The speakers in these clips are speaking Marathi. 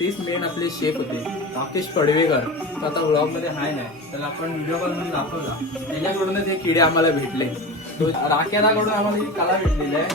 तीच मेन आपले शेफ होते राकेश पडवेकर. तो आता ब्लॉगमध्ये हाय नाही, त्याला आपण व्हिडिओ कॉलमध्ये दाखवला. त्याच्याकडूनच हे किडे आम्हाला भेटले. तो राक्याकडून आम्हाला ही कला भेटलेली आहे.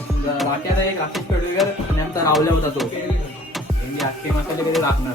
राक्याला एक राकेश पडवेकर आणि आमचा रावल्या होता तो. यांनी अख्खे मसाले कधी टाकणार.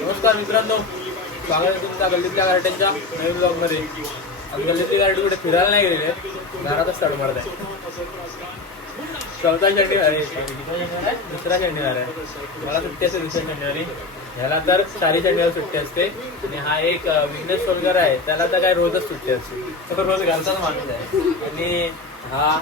नमस्कार मित्रांनो, स्वागत आहे तुमच्या गल्लीतल्या गार्डनच्या नवीन ब्लॉगमध्ये. आज गल्लीतली गार्डन कुठे फिरायला नाही गेलेले, घरातच तड मारत आहे. चौथा शनिवार आहे, दुसरा शनिवार आहे. मला सुट्टी असते दुसऱ्या शनिवारी. ह्याला तर 4 शनिवार सुट्टी असते. आणि हा एक विघ्नेश सोलकर आहे, त्याला तर काय रोजच सुट्टी असते. तो रोज घरचाच माणूस आहे. आणि हा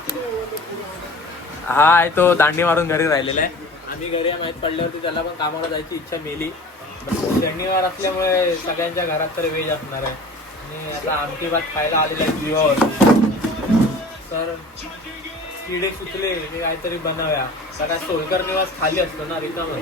आहे तो दांडी मारून घरी राहिलेला आहे. आम्ही घरी माहीत पडल्यावरती त्याला पण कामाला जायची इच्छा मेली. शनिवार असल्यामुळे सगळ्यांच्या घरात तर व्हेज असणार आहे. आणि आता आमटी भात खायला आलेला आहे जीवावर. तर किडे सुचले मी काहीतरी बनवूया. सगळ्या सोलकर निवास खाली असतो ना, रिकामं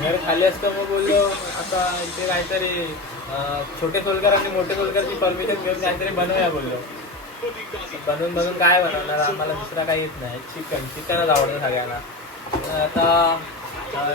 घर खाली असतं. मग बोललो आता इथे काहीतरी छोटे सोलकर आणि मोठे सोलकरची परमिशन घेऊन काहीतरी बनवूया बोललो. बनवून काय बनवणार, आम्हाला दुसरा काही येत नाही. चिकनच आवडतं सगळ्यांना. आता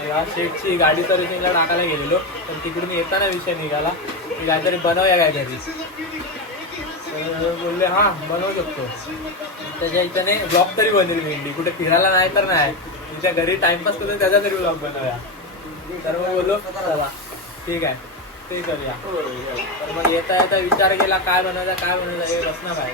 या शेटची गाडी सर्व्हिसिंगला टाकायला गेलेलो, पण तिकडून येताना विषय निघाला की काहीतरी बनवूया काय घरी. बोलले हां बनवू शकतो. त्याच्या इच्छाने ब्लॉग तरी बनवेल मेंढी. कुठे फिरायला नाही तर नाही, तुमच्या घरी टाइमपास करून त्याचा तरी ब्लॉग बनवूया. तर मग बोललो चला ठीक आहे ते करूया. तर मग येता येता विचार केला काय बनवायचा हे रचना काय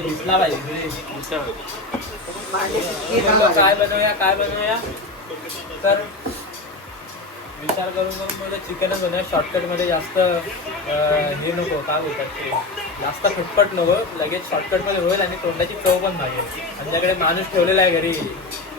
दिसला पाहिजे. काय बनवूया तर विचार करून मला चिकनच बनवूया. शॉर्टकटमध्ये जास्त हे नको, काय बोलतात ते, जास्त खटपट नको. लगेच शॉर्टकटमध्ये होईल आणि तोंडाची चव पण भागेल. आमच्याकडे माणूस ठेवलेला आहे घरी,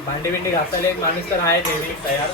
भांडी बिंडी घासायला एक माणूस तर आहे नेहमी तयार.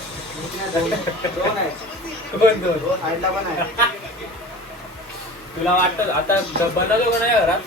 तुला वाटतं आता बनवतो का नाही घरात?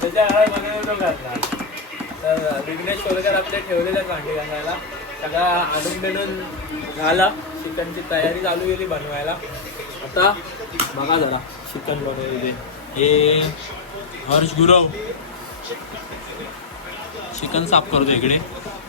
त्याच्या घरात बनवतो घातला. तर विघ्नेश सोलकर आपले ठेवलेले भांडी घासायला. सगळा आणून बिनून झाला. चिकनची तयारी चालू केली बनवायला. आता बघा जरा चिकन बनवले. हे हर्ष गुरव चिकन साफ करतो इकडे.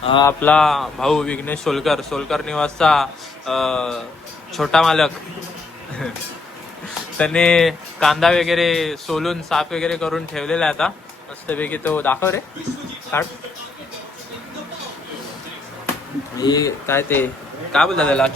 आपला भाऊ विघ्नेश सोलकर निवासचा छोटा मालक. त्याने कांदा वगैरे सोलून साफ वगैरे करून ठेवलेला आहे. आता मस्तपैकी तो दाखव रे काढ. हे काय ते काय बोलतात त्याला,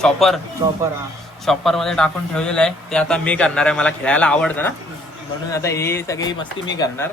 चॉपर मध्ये टाकून ठेवलेलं आहे. ते आता मी करणार आहे. मला खेळायला आवडतं ना, म्हणून आता हे सगळी मस्ती मी करणार.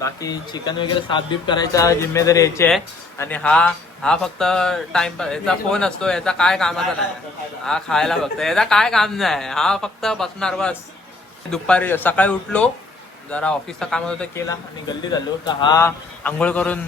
बाकी चिकन वगैरे साफ बीफ करायचा जिम्मेदारी यायची आहे. आणि हा फक्त टाइमपास, याचा फोन असतो, याचा काय कामाचा नाही. हा खायला फक्त, याचा काय काम नाही. हा फक्त बसणार बस. दुपारी सकाळी उठलो, जरा ऑफिसचं काम होतं केला आणि गल्ली झालो. तर हा आंघोळ करून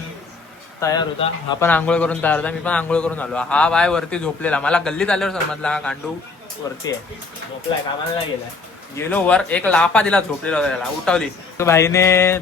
तयार होता, हा पण आंघोळ करून तयार होता, मी पण आंघोळ करून आलो. हा बाय वरती झोपलेला. मला गल्लीत आल्यावर समजला हा गांडू वरती आहे, झोपलाय, कामाला नाही गेलाय. गेलो वर, एक लाफा दिला झोपलेला होता त्याला, उठवली. भाईने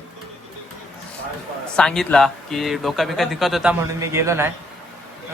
सांगितला की डोका बिका दिखत होता म्हणून मी गेलो नाही.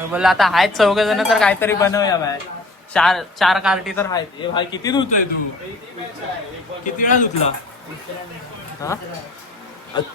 बोलला आता आहेत 4 जण तर काहीतरी बनवूया बाय. 4 कार्टी तर आहेत. हे भाई किती धुतोय तू, किती वेळा धुतला? हा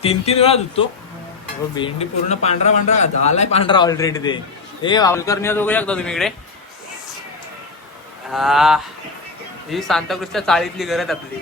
3 वेळा धुतो. भेंडी पूर्ण पांढरा झालाय, पांढरा ऑलरेडी. ते हे वालकरणी बघू शकता तुम्ही इकडे. ही सांताक्रूजच्या चाळीतली घर आहेत आपली.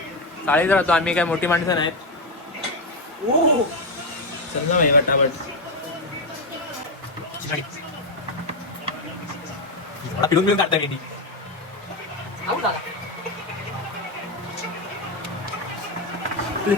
चाळीत राहतो आम्ही, काय मोठी माणसं नाहीत. चल ना भाई वाटावट. पिळून काढता भेंडी.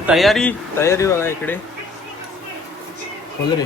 तयारी बघा इकडे. खोल रे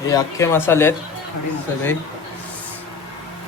हे अख्खे मसाले आहेत सगळे.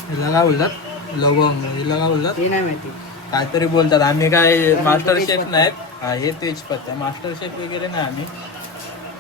हिला काय बोलतात, लवंग. हिला काय बोलतात ते नाही माहिती, काहीतरी बोलतात. आम्ही काय मास्टर शेफ नाहीत. हा हे तेजपत्ता, मास्टर शेफ वगैरे नाही आम्ही.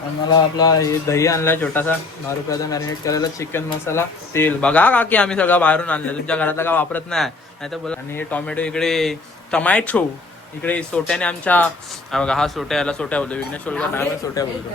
आम्हाला आपला हे दही आणलाय छोटासा, 10 रुपयाचा मॅरिनेट केलेला. चिकन मसाला, तेल बघा का की आम्ही सगळं बाहेरून आणलं, तुमच्या घरातला काय वापरत नाही तर बोला. आणि हे टोमॅटो इकडे, टमाटो इकडे सोट्याने आमच्या. बघा हा सोट्या, याला सोट्या बोलतो. विघ्नेश सोलकर नाही पण सोट्या बोलतो.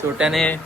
सोट्याने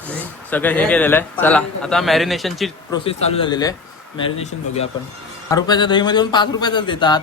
सगळं हे केलेलं आहे. चला आता मॅरिनेशनची प्रोसेस चालू झालेली आहे. मॅरिनेशन बघूया आपण. 10 रुपयाच्या दहीमध्ये पण 5 रुपयाचाच देतात.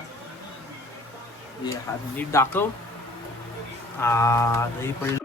हा नीट दाखव. हा दही पडलं.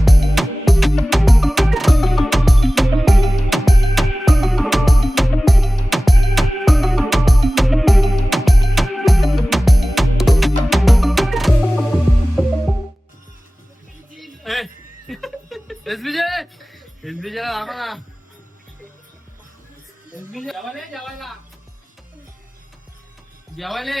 जेवायले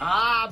हा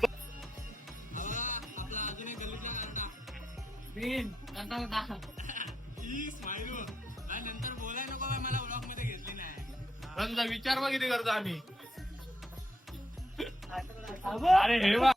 नंतर बोलाय नको मला व्लॉग मध्ये घेतली नाही. तुझा विचार बघ किती करतो आम्ही. अरे हे बघ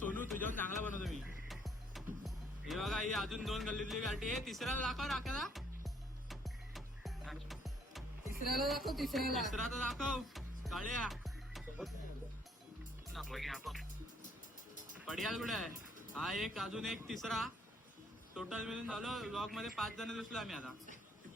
सोनू तुझ्यावर चांगला बनवतो मी. हे बघा ही अजून 2 गल्लीतली गाठी आहे. तिसऱ्याला दाखव राख्याला. तिसरा तर दाखव काळ्या. पडियाल कुठे आहे. हा एक अजून एक तिसरा. टोटल मिळून झालं व्लॉग मध्ये 5 जण दिसलो आम्ही. आता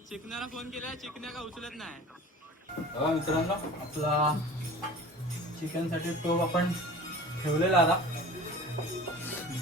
चिकण्याला फोन केलाय. चिकण्या का उचलत नाही. बघा मित्रांनो आपला चिकन साठी टोप आपण ठेवलेला आता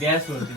गॅस वरती.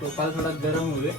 टोपाला थोडा गरम होऊ दे.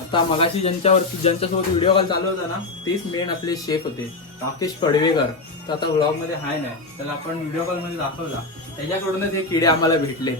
आता मगाशी ज्यांच्यासोबत व्हिडिओ कॉल चालू होता ना तेच मेन आपले शेफ होते राकेश पडवेकर. तर आता व्लॉग मध्ये हाय नाही. त्याला आपण व्हिडिओ कॉल मध्ये दाखवला. त्याच्याकडूनच हे किडे आम्हाला भेटले.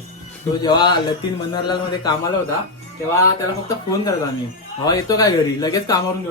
तो जेव्हा लतीन मनरलाल मध्ये कामाला होता तेव्हा त्याला फक्त फोन करत आम्ही हवा येतो काय घरी. लगेच कामावरून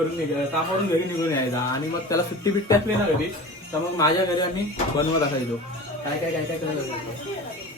घरी निघून यायचा. आणि मग त्याला सुट्टी बिट्टी असली ना घरी तर मग माझ्या घरी आम्ही बनवत असायचो. काय करत असायचो.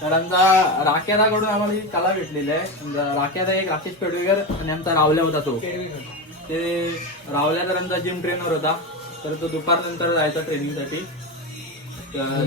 तर आमचा राख्यादाकडून आम्हाला ही कला भेटलेली आहे. राख्यादा एक राकेश पेडवेकर आणि आमचा रावल्या होता. तो ते रावल्या तर आमचा जिम ट्रेनर होता. तर तो दुपारनंतर जायचा ट्रेनिंगसाठी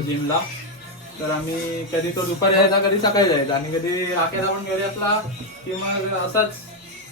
जिमला. तर आम्ही कधी तो दुपारी जायचा कधी सकाळी जायचा. आणि कधी राख्यादा पण घरी असला की मग असाच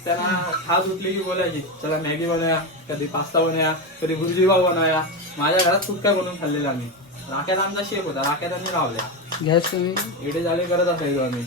त्यांना खास उठली की बोलायची चला मॅगी बनवूया, कधी पास्ता बनवूया, कधी भुर्जी पाव बनवूया. माझ्या घरात खूप काय बनवून खाल्लेलं आम्ही. राख्यादा आमचा शेफ होता. राख्यादांनी रावल्या गॅस एडे झाले करत असायचो आम्ही.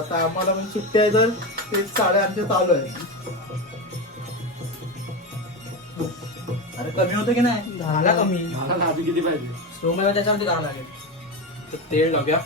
आता आम्हाला पण सुट्टी आहे तर तेच साडे आमचे चालू आहे. अरे कमी होतं की नाही. झाला कमी. किती पाहिजे सोमाला त्याच्यामध्ये घाला लागेल. तर तेल टाकूया.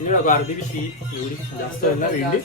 तेल टाकू अर्धी पिशवी. एवढी जास्त होईल ना भेंडी.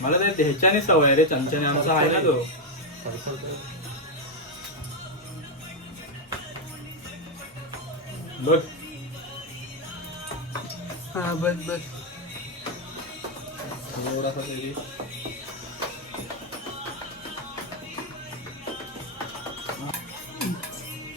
मला ते ह्याच्याने सवय रे चमच्याने. आमचा आहे ना तो. बघ हा बस थोडासा तरी.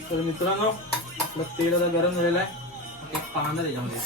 तर मित्रांनो आपलं तेल आता गरम झालेलं आहे. कांदा त्याच्यामध्ये.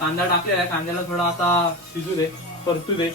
कांदा टाकलेला आहे, कांद्याला थोडा आता शिजू दे, परतू दे.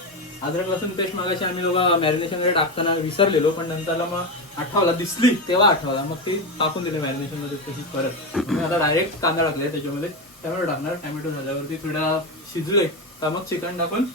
अद्रक लसूण पेस्ट मागाशी आम्ही दोघं मॅरिनेशन मध्ये टाकताना विसरलेलो, पण नंतरला मग आठवला, दिसली तेव्हा आठवला, मग ती टाकून दिली मॅरिनेशन मध्ये तशी परत. मी आता डायरेक्ट कांदा टाकले त्याच्यामध्ये, टॅमॅटो टाकणार. टॅमॅटो झाल्यावरती थोडा शिजले तर मग चिकन टाकून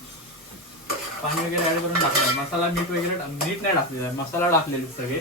पाणी वगैरे ऍड करून टाकणार. मसाला मीठ वगैरे मीठ नाही टाकलेला आहे, मसाला टाकलेले सगळे.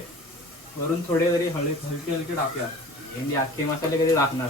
वरून थोडे तरी हलके हलके टाकूया. भेंडी अख्खे मसाले कधी टाकणार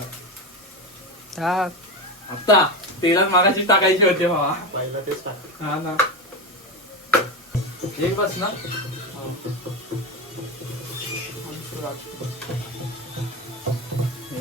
आता तेलात मागाशी टाकायची होते बाबा, पहिला तेच टाक. हा ना, एक बस ना.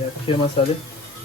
अख्खे मसाले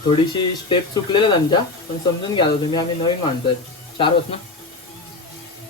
थोडीशी स्टेप चुकलेल्या त्यांच्या, पण समजून घ्या तुम्ही, आम्ही नवीन माणसं आहेत. 4 बस ना,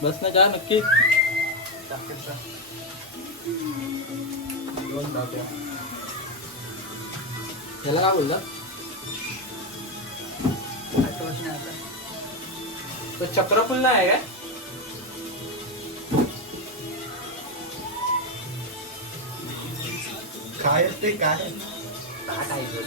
बस ना 4 नक्की. 2 टाकूया. याला काय बोलता? तो चक्रफूल नाही आहे काय ते काय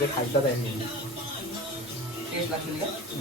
ते खायचं त्यांनी.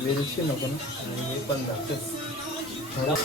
मिरची नको ना, मी पण जाते थोडा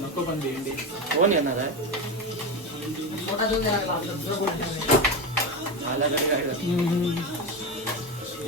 नको, पण भेंडी कोण येणार आहे?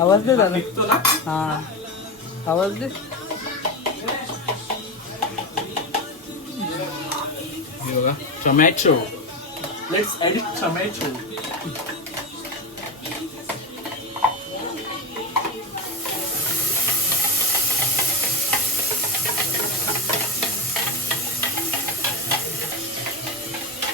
आवाज दे दादा. निघतो ना. हा आवाज दे. बघा टोमॅटो, लेट्स एडिट टोमॅटो.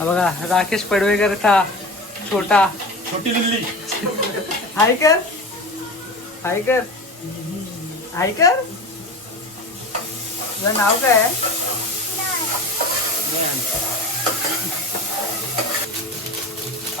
बघा राकेश पडवेकर का छोटा छोटी दिल्ली. हाय कर, हाय कर, हाय कर. तुझं नाव काय आहे?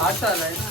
असं आलाय ना.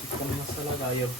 चिकन मसाला गायब.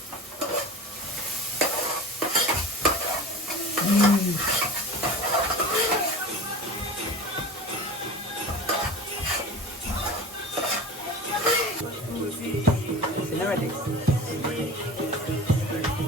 सिनेमॅटिक.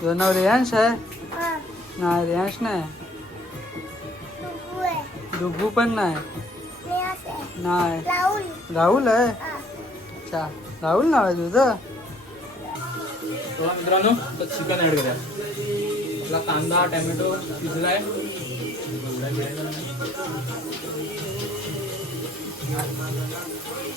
तुझं नाव रियांश आहे? नाही रियांश नाही, डुगू पण नाही. नाही राहुल आहे. अच्छा राहुल नाव आहे तुझं. थोडा मित्रांनो तर चिकन ऍड करूया. आपला कांदा टोमॅटो शिजलाय.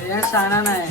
रियांश शाळा नाही.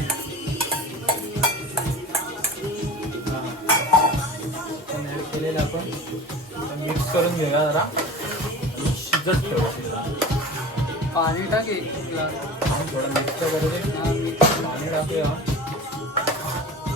ऍड केलेलं आपण मिक्स करून घेऊया जरा, शिजत ठेवूया. पाणी टाक एक ग्लास. थोडं मिक्स करू दे. पाणी टाकूया.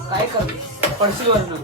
काय कर पडशील वरनं.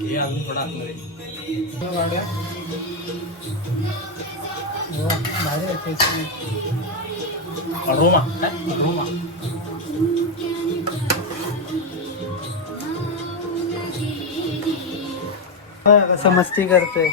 हे अजून थोडं आतमध्ये भारी आहे टेस्टी. अरोमा काय अरोमा. कसं मस्ती करतोय.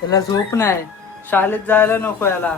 त्याला झोप नाही, शाळेत जायला नको याला,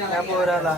या पोराला.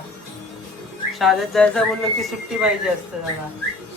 शाळेत जायचं बोललं की सुट्टी पाहिजे असतं त्याला.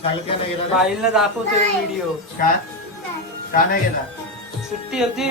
शाळेत काय नाही गेला? बाईला दाखवतोय व्हिडिओ. काय का नाही गेला? सुट्टी होती,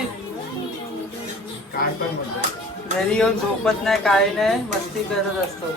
काय पण म्हणतो. घरी येऊन झोपत नाही, काय नाही, मस्ती करत असतो.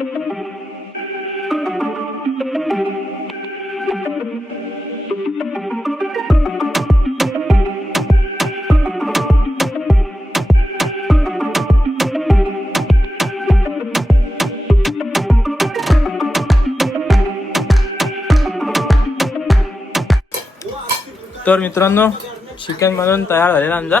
तर मित्रांनो चिकन बनवून तयार झालेला आमचा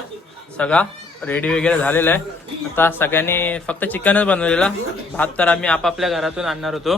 सगळा रेडी वगैरे झालेला आहे. आता सगळ्यांनी फक्त चिकनच बनवलेला, भात तर आम्ही आपापल्या घरातून आणणार होतो.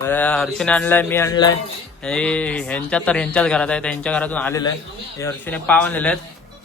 तर हर्षूने आणलाय, मी आणलाय, हे ह्यांच्याच घरात आहे, त्यांच्या घरातून आलेलं आहे. हे हर्षूने पाव आणलेले आहेत.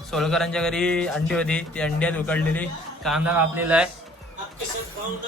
सोलकरांच्या घरी अंडी होती, ती अंडी आहेत उकडलेली, कांदा कापलेला आहे,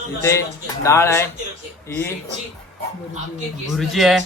इथे डाळ आहे, ही भुर्जी आहे,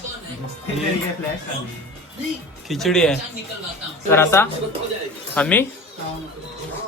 खिचडी आहे. तर आता आम्ही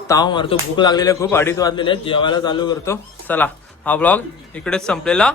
ताव मारतो, भूक लागलेली आहे खूप, 2:30 वाजलेले आहेत, जेवायला चालू करतो. चला हा ब्लॉग इकडेच संपलेला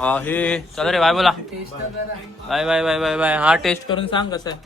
आहे. चला रे बाय बोला, bye bye bye bye bye. हा टेस्ट करून सांग कसं आहे,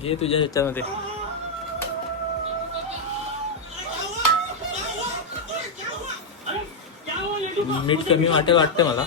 घे तुझ्या ह्याच्यामध्ये. मीठ कमी वाटते मला,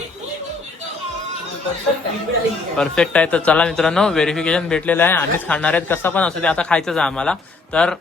परफेक्ट आहे. तर चला मित्रांनो, व्हेरिफिकेशन भेटलेलं आहे, आम्हीच खाणार आहेत, कसं पण असू दे, आता खायचंच आहे आम्हाला. तर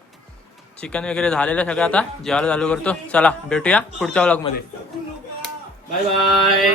चिकन वगैरे झालेलं आहे सगळं, आता जेवायला चालू करतो. चला भेटूया पुढच्या व्लॉग मध्ये. Bye bye.